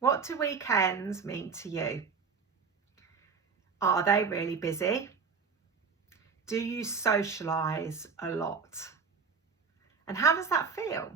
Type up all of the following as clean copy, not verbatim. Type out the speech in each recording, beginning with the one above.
What do weekends mean to you? Are they really busy? Do you socialise a lot? And how does that feel?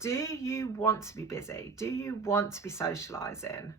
Do you want to be busy? Do you want to be socialising?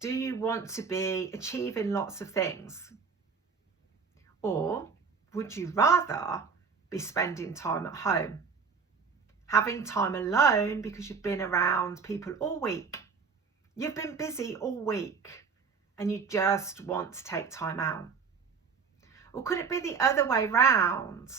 Do you want to be achieving lots of things? Or would you rather be spending time at home? Having time alone because you've been around people all week. You've been busy all week and you just want to take time out. Or could it be the other way round,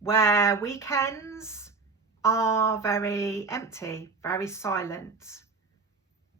where weekends are very empty, very silent,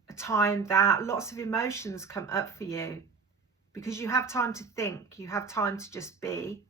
a time that lots of emotions come up for you because you have time to think, you have time to just be,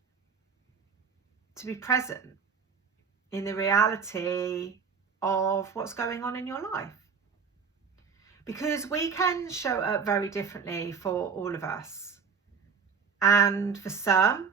to be present in the reality of what's going on in your life. Because weekends show up very differently for all of us. And for some,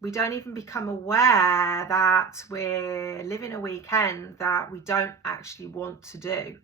we don't even become aware that we're living a weekend that we don't actually want to do.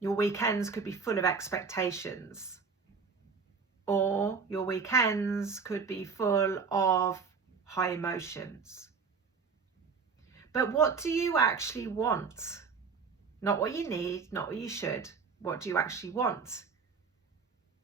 Your weekends could be full of expectations, or your weekends could be full of high emotions. But what do you actually want? Not what you need, not what you should. What do you actually want?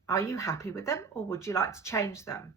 Are you happy with them, or would you like to change them?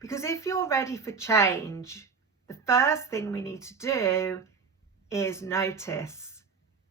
Because if you're ready for change, the first thing we need to do is notice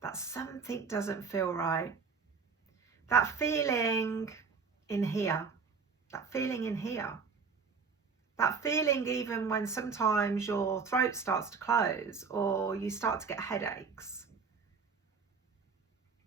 that something doesn't feel right. That feeling in here, that feeling in here, that feeling even when sometimes your throat starts to close or you start to get headaches.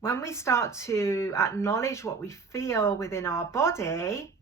When we start to acknowledge what we feel within our body,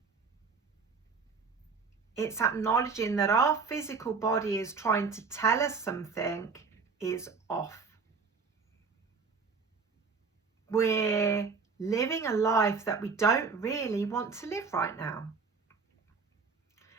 it's acknowledging that our physical body is trying to tell us something is off. We're living a life that we don't really want to live right now.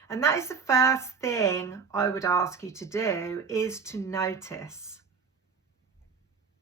And that is the first thing I would ask you to do, is to notice.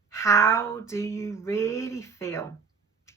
How do you really feel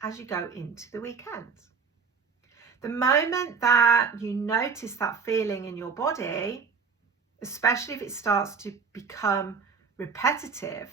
as you go into the weekend? The moment that you notice that feeling in your body, especially if it starts to become repetitive,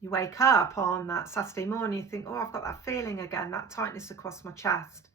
you wake up on that Saturday morning, you think, oh, I've got that feeling again, that tightness across my chest,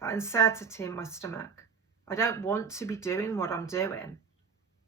that uncertainty in my stomach. I don't want to be doing what I'm doing.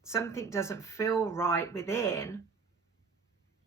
Something doesn't feel right within.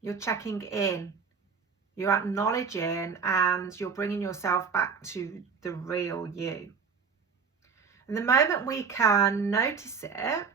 You're checking in, you're acknowledging, and you're bringing yourself back to the real you. And the moment we can notice it,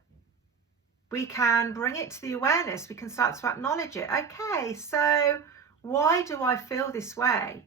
we can bring it to the awareness, we can start to acknowledge it. Okay, so why do I feel this way?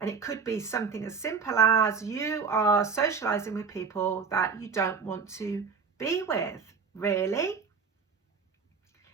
And it could be something as simple as you are socializing with people that you don't want to be with, really.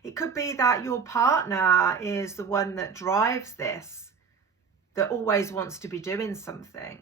It could be that your partner is the one that drives this, that always wants to be doing something.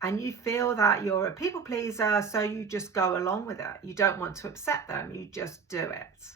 And you feel that you're a people pleaser, so you just go along with it. You don't want to upset them, you just do it.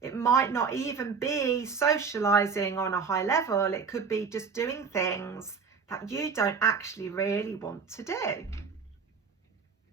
It might not even be socializing on a high level. It could be just doing things that you don't actually really want to do,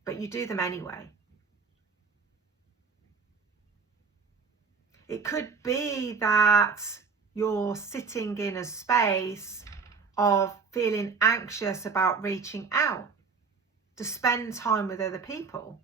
but you do them anyway. It could be that you're sitting in a space of feeling anxious about reaching out to spend time with other people.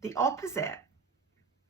The opposite.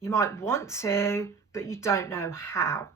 You might want to, but you don't know how.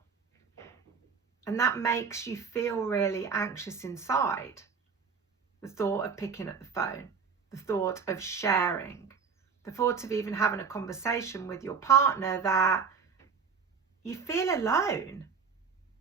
And that makes you feel really anxious inside. The thought of picking up the phone, the thought of sharing, the thought of even having a conversation with your partner, that you feel alone,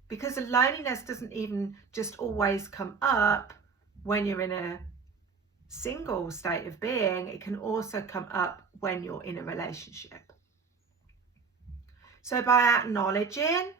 because the loneliness doesn't even just always come up when you're in a single state of being. It can also come up when you're in a relationship. So by acknowledging,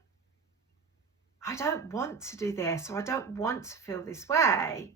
I don't want to do this, or I don't want to feel this way,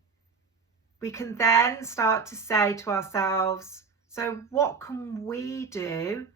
we can then start to say to ourselves, so what can we do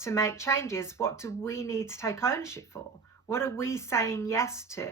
to make changes, what do we need to take ownership for? What are we saying yes to?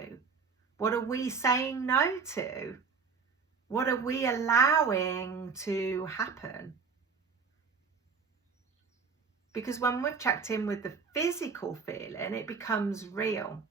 What are we saying no to? What are we allowing to happen? Because when we've checked in with the physical feeling, it becomes real.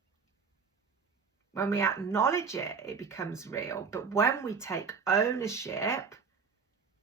When we acknowledge it, it becomes real. But when we take ownership,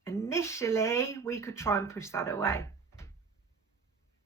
initially we could try and push that away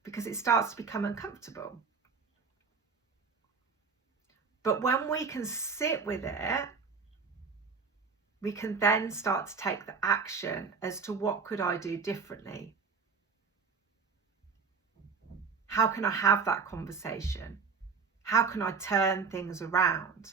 because it starts to become uncomfortable. But when we can sit with it, we can then start to take the action as to what could I do differently? How can I have that conversation? How can I turn things around?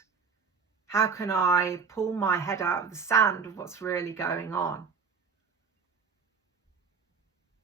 How can I pull my head out of the sand of what's really going on?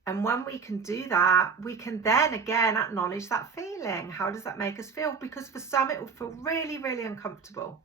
And when we can do that, we can then again acknowledge that feeling. How does that make us feel? Because for some, it will feel really, really uncomfortable.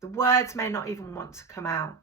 The words may not even want to come out.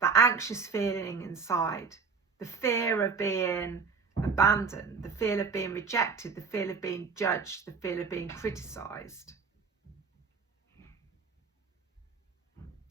The anxious feeling inside, the fear of being abandoned, the fear of being rejected, the fear of being judged, the fear of being criticized.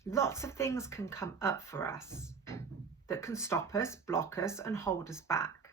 Lots of things can come up for us that can stop us, block us, and hold us back.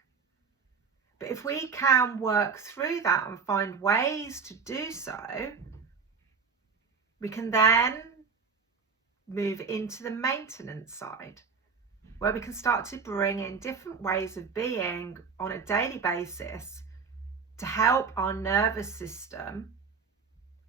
But if we can work through that and find ways to do so, we can then move into the maintenance side, where we can start to bring in different ways of being on a daily basis to help our nervous system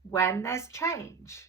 when there's change.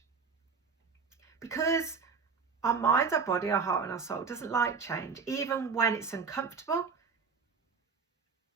Because our mind, our body, our heart, and our soul doesn't like change, even when it's uncomfortable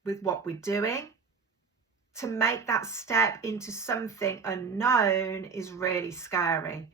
with what we're doing. To make that step into something unknown is really scary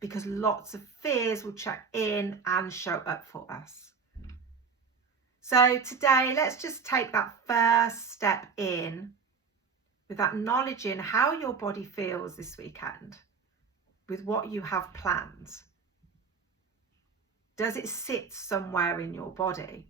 because lots of fears will check in and show up for us. So today, let's just take that first step in with acknowledging how your body feels this weekend with what you have planned. Does it sit somewhere in your body?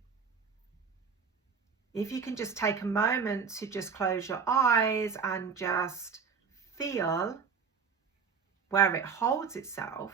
If you can just take a moment to just close your eyes and just feel where it holds itself,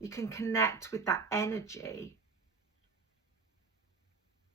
you can connect with that energy.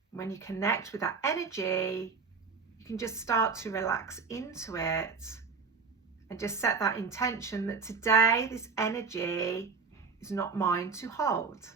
When you connect with that energy, you can just start to relax into it and just set that intention that today this energy is not mine to hold.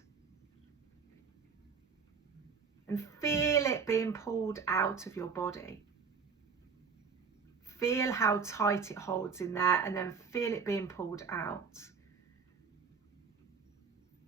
And feel it being pulled out of your body. Feel how tight it holds in there, and then feel it being pulled out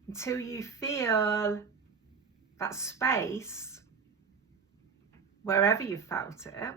until you feel that space, wherever you felt it,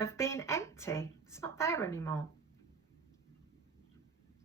of being empty. It's not there anymore.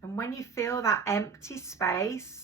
And when you feel that empty space,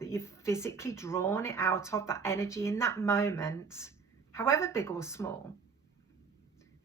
that you've physically drawn it out of, that energy in that moment, however big or small,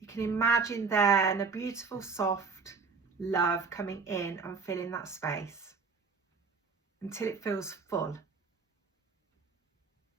you can imagine then a beautiful, soft love coming in and filling that space until it feels full.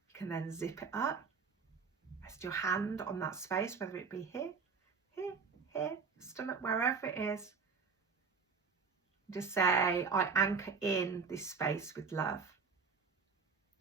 You can then zip it up, rest your hand on that space, whether it be here, stomach, wherever it is. Just say, I anchor in this space with love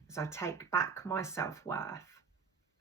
as I take back my self-worth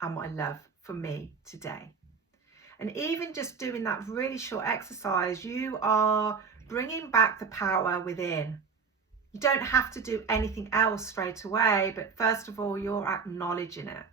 and my love for me today. And even just doing that really short exercise, you are bringing back the power within. You don't have to do anything else straight away, but first of all, you're acknowledging it.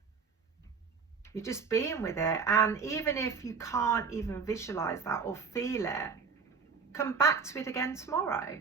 You're just being with it. And even if you can't even visualize that or feel it, come back to it again tomorrow.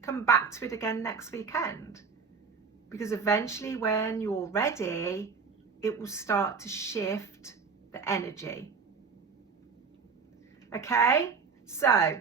Come back to it again next weekend. Because eventually when you're ready, it will start to shift the energy. Okay, so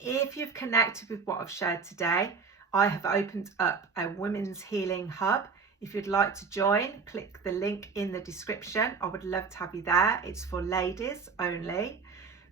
if you've connected with what I've shared today, I have opened up a women's healing hub. If you'd like to join, click the link in the description. I would love to have you there. It's for ladies only.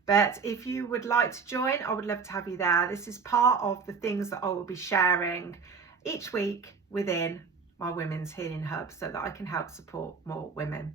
But if you would like to join, I would love to have you there. This is part of the things that I will be sharing each week within my Women's Healing Hub so that I can help support more women.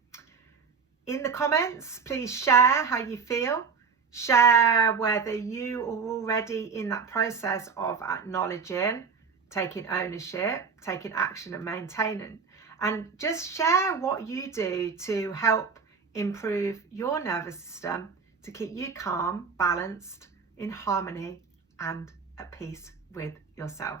In the comments, please share how you feel. Share whether you are already in that process of acknowledging, taking ownership, taking action and maintaining. And just share what you do to help improve your nervous system to keep you calm, balanced, in harmony and at peace with yourself.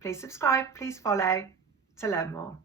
Please subscribe, please follow to learn more.